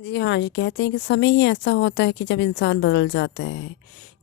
जी हाँ, ये कहते हैं कि समय ही ऐसा होता है कि जब इंसान बदल जाता है।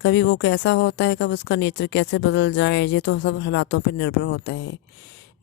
कभी वो कैसा होता है, कब उसका नेचर कैसे बदल जाए, ये तो सब हालातों पे निर्भर होता है।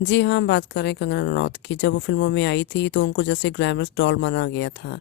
जी हाँ, हम बात कर रहे हैं कंगना रनौत की। जब वो फ़िल्मों में आई थी तो उनको जैसे ग्लैमरस डॉल माना गया था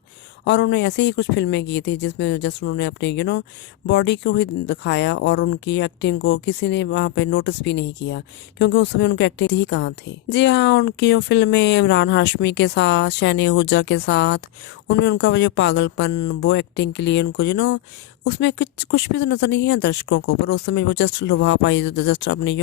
और उन्होंने ऐसे ही कुछ फ़िल्में की थी जिसमें जस्ट उन्होंने अपने बॉडी को ही दिखाया और उनकी एक्टिंग को किसी ने वहाँ पे नोटिस भी नहीं किया, क्योंकि उस समय उनकी एक्टिंग ही कहाँ थी। जी हाँ, उनकी जो फ़िल्में इमरान हाशमी के साथ, शान हुज्जा के साथ, उनमें उनका वो जो पागलपन, वो एक्टिंग के लिए उनको उसमें कुछ कुछ भी तो नज़र नहीं है दर्शकों को, पर उस समय वो जस्ट लुभा पाई, जस्ट अपनी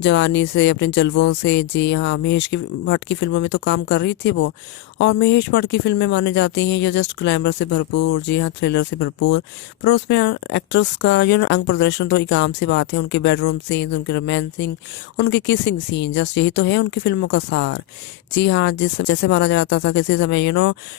जवानी से, अपने जलवों से। जी हाँ, महेश की भट्ट की फ़िल्मों में तो काम कर रही थी वो। और महेश भट्ट की फ़िल्में मानी जाती हैं ये जस्ट ग्लैमर से भरपूर, जी हाँ, थ्रिलर से भरपूर। पर उसमें एक्ट्रेस का अंग प्रदर्शन तो एक आम सी बात है। उनके बेडरूम सीन्स, उनके रोमांसिंग, उनके किसिंग सीन, जस्ट यही तो है उनकी फ़िल्मों का सार। जी हाँ, जिस जैसे माना जाता था किसी समय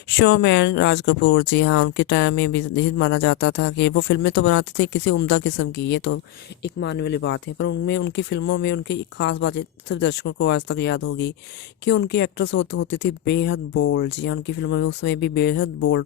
शोमैन राज कपूर, जी हाँ, उनके टाइम में भी यही माना जाता था कि वो फ़िल्में तो बनाते थे किसी उम्दा किस्म की, ये तो एक मानने वाली बात है। पर उनमें, उनकी फ़िल्मों में उनकी एक ख़ास बात है, सब दर्शकों को आज तक याद होगी कि उनकी एक्ट्रेस होती थी बेहद बोल्ड। जी हाँ, उनकी फ़िल्मों में उस समय भी बेहद बोल्ड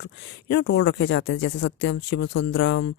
रोल रखे जाते हैं, जैसे सत्यम शिवसुंदरम।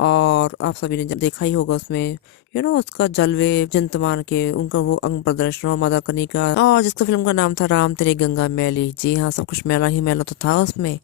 और आप सभी ने देखा ही होगा उसमें उसका जलवे जनतमान के, उनका वो अंग प्रदर्शन और मदाकनी का, और जिसका फ़िल्म का नाम था राम तेरी गंगा मैली। जी हाँ, सब कुछ मैला ही मैला तो था उसमें,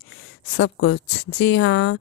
सब कुछ। जी हाँ,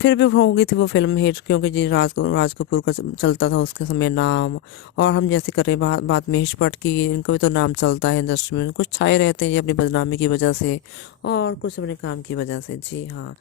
फिर भी हो गई थी वो फ़िल्म हिट, क्योंकि जी राज कपूर का चलता था उसके समय नाम। और हम जैसे कर रहे हैं बात महेश भट्ट की, इनका भी तो नाम चलता है इंडस्ट्री में। कुछ छाए रहते हैं ये अपनी बदनामी की वजह से और कुछ अपने काम की वजह से। जी हाँ,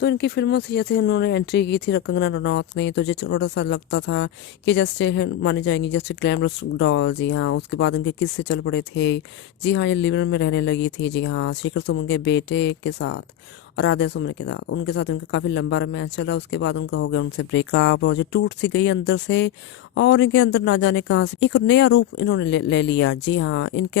तो इनकी फ़िल्मों से जैसे उन्होंने एंट्री की थी कंगना रनौत ने, तो जो थोड़ा सा लगता था कि जैसे मानी जाएंगी जैसे ग्लैमरस डॉल। जी हाँ, उसके बाद उनके किस्से चल पड़े थे। जी हाँ, ये लिव इन में रहने लगी थी। जी हाँ, शेखर सुमन के बेटे के साथ और राधे सुमन के साथ, उनके साथ उनका काफ़ी लंबा रोमांस चला। उसके बाद उनका हो गया उनसे ब्रेकअप, और जो टूट सी गई अंदर से, और इनके अंदर ना जाने कहाँ से एक नया रूप इन्होंने ले लिया। जी हाँ, इनके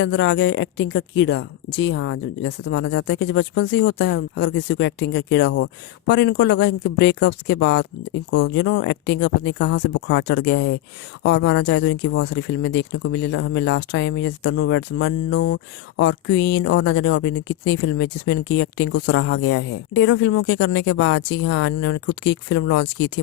अंदर आ गया एक्टिंग का कीड़ा। जी हाँ, जैसे तो माना जाता है कि जो बचपन से ही होता है अगर किसी को एक्टिंग का कीड़ा हो, पर इनको लगा इनके ब्रेकअप्स के बाद इनको एक्टिंग का पता नहीं कहाँ से बुखार चढ़ गया है। और माना जाए तो इनकी बहुत सारी फिल्में देखने को मिली हमें लास्ट टाइम में, जैसे तन्नू वेड्स मन्नू और क्वीन, और ना जाने और भी कितनी फिल्में जिसमें इनकी एक्टिंग को सराहा गया है। ढेरों फिल्मों के करने के बाद जी हाँ, इन्होंने खुद की एक फिल्म लॉन्च की थी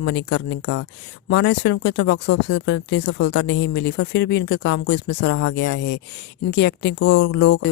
मणिकर्णिका। माना इस फिल्म को इतना बॉक्स ऑफिस पर इतनी सफलता नहीं मिली, पर फिर भी इनके काम को इसमें सराहा गया है। इनकी एक्टिंग को लोग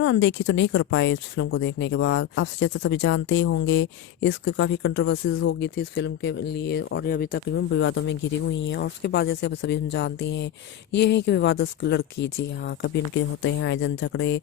अनदेखी तो नहीं कर पाए इस फिल्म को देखने के बाद। आप जैसे सभी जानते ही होंगे, इसके काफ़ी कंट्रोवर्सीज हो गई थी इस फिल्म के लिए, और ये अभी तक विवादों में घिरी हुई हैं। और उसके बाद जैसे आप सभी हम जानते हैं, ये है कि विवादस्थ लड़की। जी हाँ, कभी इनके होते हैं आयोजन झगड़े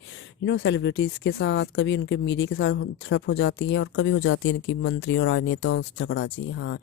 सेलिब्रिटीज़ के साथ, कभी उनके मीडिया के साथ झड़प हो जाती है, और कभी हो जाती है इनकी मंत्री और राजनेताओं से झगड़ा। जी हाँ,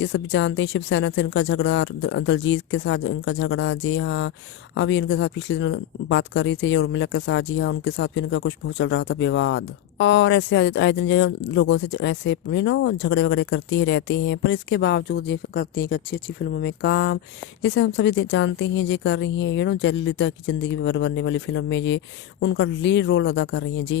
ये सभी जानते हैं, शिवसेना से इनका झगड़ा, दलजीत के साथ इनका झगड़ा। जी हाँ, अभी इनके साथ पिछले दिनों बात कर रही थी उर्मिला के साथ। जी हाँ, उनके साथ भी इनका कुछ बहुत चल रहा था विवाद। और ऐसे आए दिन जो लोगों से ऐसे झगड़े वगड़े करती ही रहती हैं, पर इसके बावजूद ये करती हैं कि अच्छी अच्छी फिल्मों में काम, जैसे हम सभी जानते हैं ये कर रही हैं जयललिता की ज़िंदगी पर बनने वाली फिल्म में ये उनका लीड रोल अदा कर रही हैं। जी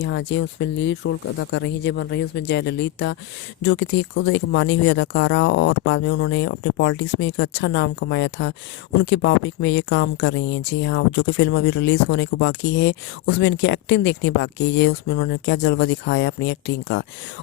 हाँ, जी उसमें लीड रोल अदा कर रही हैं, ये बन रही है उसमें जयललिता, जो कि थी खुद एक मानी हुई अदाकारा, और बाद में उन्होंने अपने पॉलिटिक्स में एक अच्छा नाम कमाया था। उनकी बायोपिक में ये काम कर रही हैं। जी हाँ, जो कि फिल्म अभी रिलीज़ होने को बाकी है, उसमें इनकी एक्टिंग देखनी बाकी है। ये उसमें उन्होंने क्या जलवा दिखाया है अपनी एक्टिंग का।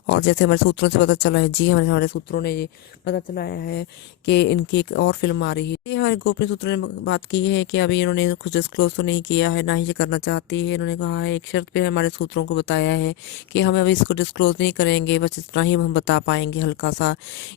और जैसे हमारे सूत्रों से पता चला है, जी हमारे हमारे सूत्रों ने ये पता चलाया है कि इनकी एक और फिल्म आ रही है। ये हमारे गोपनीय सूत्रों ने बात की है कि अभी इन्होंने कुछ डिस्क्लोज तो नहीं किया है, ना ही ये करना चाहती है। इन्होंने कहा है, एक शर्त पे हमारे सूत्रों को बताया है कि हम अभी इसको डिस्क्लोज नहीं करेंगे, बस इतना ही हम बता पाएंगे हल्का सा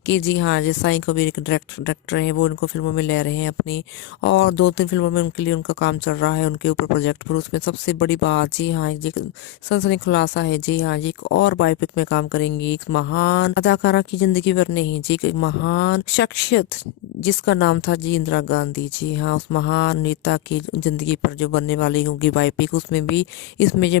कि जी हाँ, जैसा साईं कबीर एक डायरेक्टर हैं, वो इनको फिल्मों में ले रहे हैं अपनी, और 2-3 फिल्मों में उनके लिए उनका काम चल रहा है उनके ऊपर प्रोजेक्ट पर। उसमें सबसे बड़ी बात, जी हाँ, ये सनसनी खुलासा है। जी हाँ, ये एक और बायोपिक में काम करेंगी, एक महान अदाकारा की जिंदगी पर नहीं, जी एक महान शख्सियत जिसका नाम था जी इंदिरा गांधी। जी हाँ, उस महान नेता की जिंदगी पर जो बनने वाली होगी बायोपिक, उसमें भी इसमें जो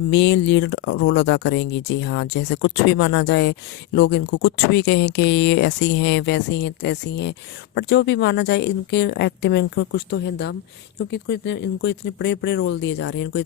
मेन लीड रोल अदा करेंगी। जी हाँ, जैसे कुछ भी माना जाए, लोग इनको कुछ भी कहें कि ये ऐसी हैं, वैसी हैं, तैसी हैं, बट जो भी माना जाए, इनके एक्टिंग में इनको कुछ तो है दम, क्योंकि इनको इतने बड़े बड़े रोल दिए जा रहे हैं। इनको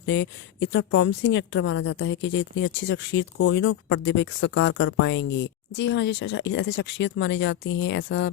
इतना प्रॉमिसिंग एक्टर माना जाता है कि ये इतनी अच्छी शख्सियत को पर्दे पे साकार कर पाएंगे। जी हाँ, ये ऐसी शख्सियत मानी जाती हैं, ऐसा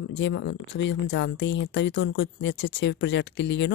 सभी हम जानते ही हैं, तभी तो उनको इतने अच्छे-अच्छे प्रोजेक्ट के लिए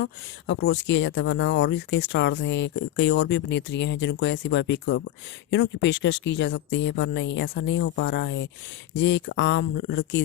अप्रोच किया जाता है, वरना और भी कई स्टार्स हैं, कई और भी अभिनेत्रियाँ हैं जिनको ऐसी बायोपिक की पेशकश की जा सकती है, पर नहीं, ऐसा नहीं हो पा रहा है। ये एक आम लड़की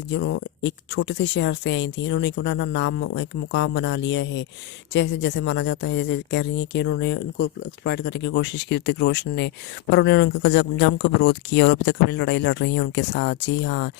एक छोटे से शहर से आई थी, इन्होंने एक अपना नाम, एक मुकाम बना लिया है। जैसे जैसे माना जाता है, जैसे कह रही हैं कि उन्होंने उनको एक्सप्लॉइट करने की कोशिश की ऋतिक रोशन ने, पर उन्होंने उनका जमकर विरोध किया और अभी तक अपनी लड़ाई लड़ रही हैं उनके साथ। जी हाँ,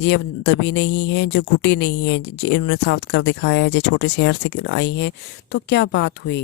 ये अब दबी नहीं है, जो घुटी नहीं है, इन्होंने साबित कर दिखाया है, जो छोटे शहर से आई हैं, तो क्या बात हुई।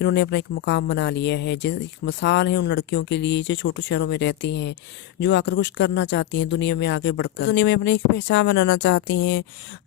इन्होंने अपना एक मुकाम बना लिया है, जो एक मिसाल है उन लड़कियों के लिए जो छोटे शहरों में रहती हैं, जो आकर कुछ करना चाहती हैं दुनिया में आगे बढ़कर, दुनिया में अपनी एक पहचान बनाना चाहती हैं।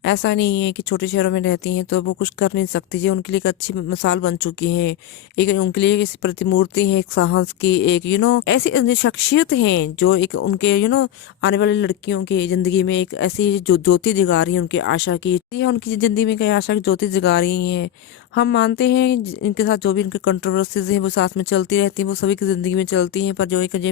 ऐसा नहीं है कि छोटे शहरों में रहती हैं तो वो कुछ कर नहीं सकती, जो उनके लिए एक अच्छी मिसाल बन चुकी है, एक उनके लिए एक प्रतिमूर्ति है, एक साहस की, एक ऐसी शख्सियत हैं जो एक उनके आने वाली लड़कियों की ज़िंदगी में एक ऐसी जो ज्योति जगा रही है, उनकी आशा की, या उनकी ज़िंदगी में कई आशा की ज्योति जगा रही हैं। हम मानते हैं इनके साथ जो भी इनके कंट्रोवर्सीज हैं वो साथ में चलती रहती हैं, वो सभी की ज़िंदगी में चलती हैं, पर जो एक ये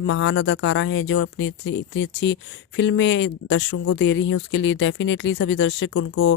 महान अदाकारा हैं जो अपनी इतनी इतनी अच्छी फिल्में दर्शकों को दे रही हैं, उसके लिए डेफिनेटली सभी दर्शक उनको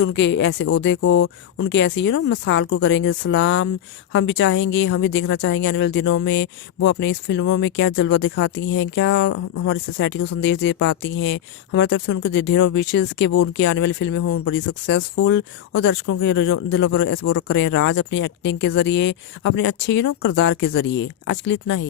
उनके ऐसे ओहदे को, उनके ऐसे मिसाल को करेंगे सलाम। हम भी चाहेंगे, हम भी देखना चाहेंगे आने वाले दिनों में वो अपने इस फिल्मों में क्या जलवा दिखाती हैं, क्या हमारी सोसाइटी को संदेश दे पाती हैं। हमारी तरफ से उनको ढेरों विशेष कि वो उनकी आने वाली फिल्में हों बड़ी सक्सेसफुल, और दर्शकों के दिलों पर ऐसे वो करें राज अपनी एक्टिंग के ज़रिए, अपने अच्छे किरदार के ज़रिए। आज के लिए इतना ही।